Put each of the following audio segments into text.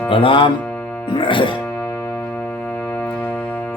प्रणाम।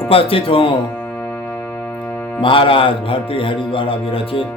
उपस्थित हों महाराज भर्तृहरि द्वारा विरचित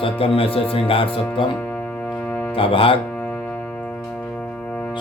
सतकम में से श्रृंगार सतकम का भाग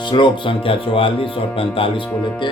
श्लोक संख्या 44 और 45 को लेके।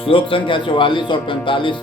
श्लोक संख्या 44 और 45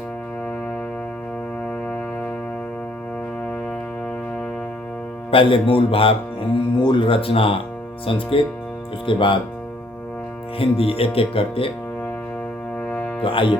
पहले मूल रचना संस्कृत, उसके बाद हिंदी एक एक करके। तो आइए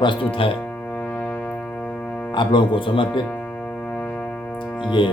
प्रस्तुत है आप लोगों को समर्पित ये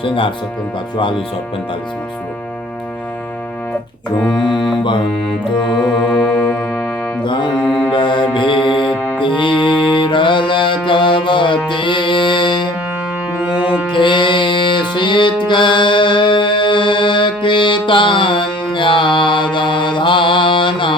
श्रृंगार सतकम का 44 और 45वां श्लोक। चुंबन्तो गण्डभित्तिरलकवते मुखे शीतकृतान्यादधाना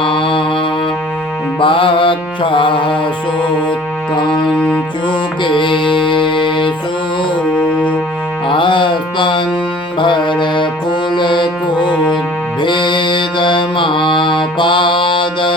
वक्षसोत्कञ्चुकेषु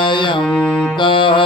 हस्तम्भरपुलकोद्भेदमापादयन्तः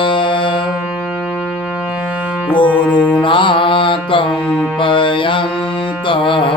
वरुणाकम्पयन्तः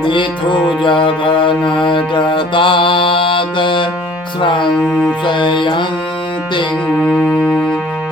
निथुजघनत्रतात् स्रंसयन्तीं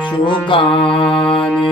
शुकानि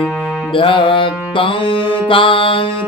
व्यक्तं कान्ताजनानां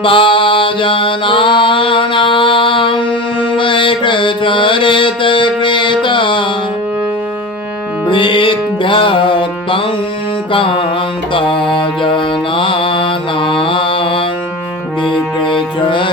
व्यक्तं कान्ताजनानां विचरितकृतः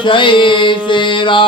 शैशिरावन्ते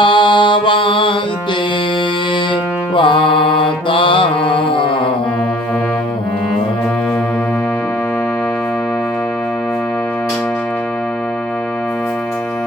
वाता।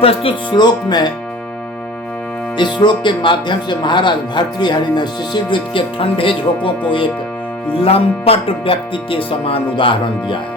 प्रस्तुत श्लोक में, इस श्लोक के माध्यम से महाराज भर्तृहरि ने शिशिर ऋतु के ठंडे झोंकों को एक लंपट व्यक्ति के समान उदाहरण दिया है।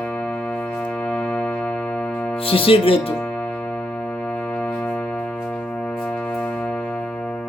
शिशिर ऋतु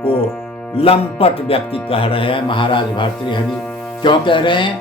को लंपट व्यक्ति कह रहे हैं महाराज भर्तृहरि। क्यों कह रहे हैं?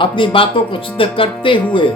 अपनी बातों को सिद्ध करते हुए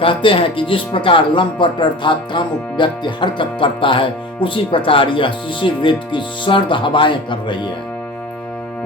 कहते हैं कि जिस प्रकार लंपट अर्थात कामुक व्यक्ति हरकत करता है, उसी प्रकार यह शिशिर ऋतु की सर्द हवाएं कर रही है।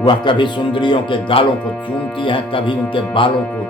वह कभी सुंदरियों के गालों को चूमती है, कभी उनके बालों को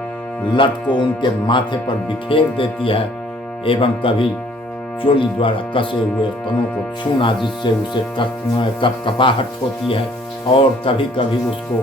लटको उनके माथे पर बिखेर देती है, एवं कभी चोली द्वारा कसे हुए तनों को छूना जिससे उसे कपकपाहट होती है, और कभी कभी उसको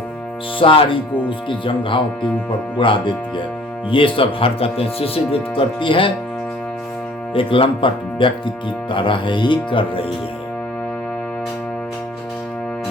साड़ी को उसकी जंघाओं के ऊपर उड़ा देती है। ये सब हरकतें शिशिर ऋतु करती है, एक लंपट व्यक्ति की तरह ही कर रही है।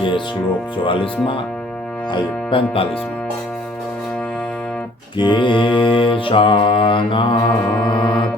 ये श्लोक 44वां। आइए 45वां।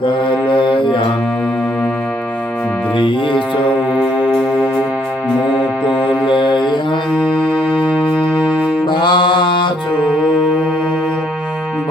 केशानाकलयं दृशौ मुकुलयं वाचो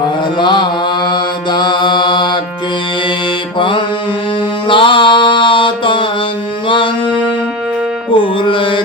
बलादाक्षेपं लातन्वन् पुलकोदगमं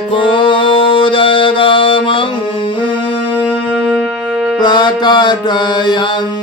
प्रकटयन्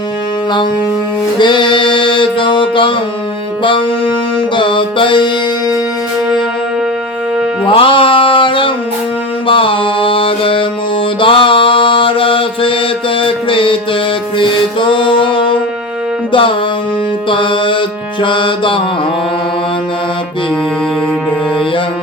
लङ्गे शोकं पङ्गतै वारं वारमुदारसितकृतकृतो दन्तच्छदानपीडयन्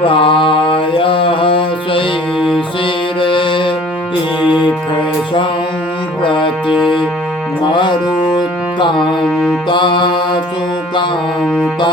प्रायः शैशिरे सम्प्रति मरुत्कान्ता सुकान्तायते।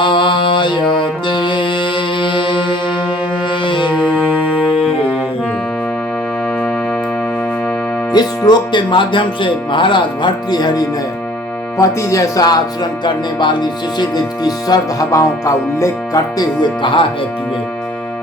इस श्लोक के माध्यम से महाराज भर्तृहरि ने पति जैसा आचरण करने वाली शिशिर ऋतु की सर्द हवाओं का उल्लेख करते हुए कहा है कि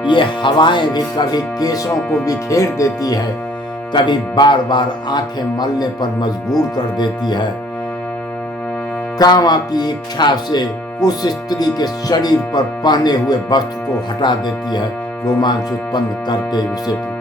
ये हवाएं भी कभी केशों को बिखेर देती है, कभी बार बार आंखें मलने पर मजबूर कर देती है, कामा की इच्छा से उस स्त्री के शरीर पर पहने हुए वस्त्र को हटा देती है, रोमांच उत्पन्न करके उसे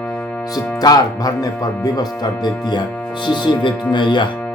चित्कार भरने पर विवश कर देती है। शिशिर ऋतु में यह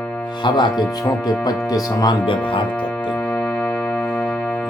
हवा के झोंके पच के समान व्यवहार करते हैं।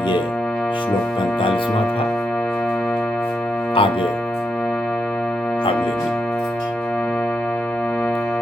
ये श्लोक 45वां था। आगे अगले दिन।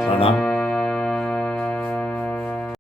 प्रणाम।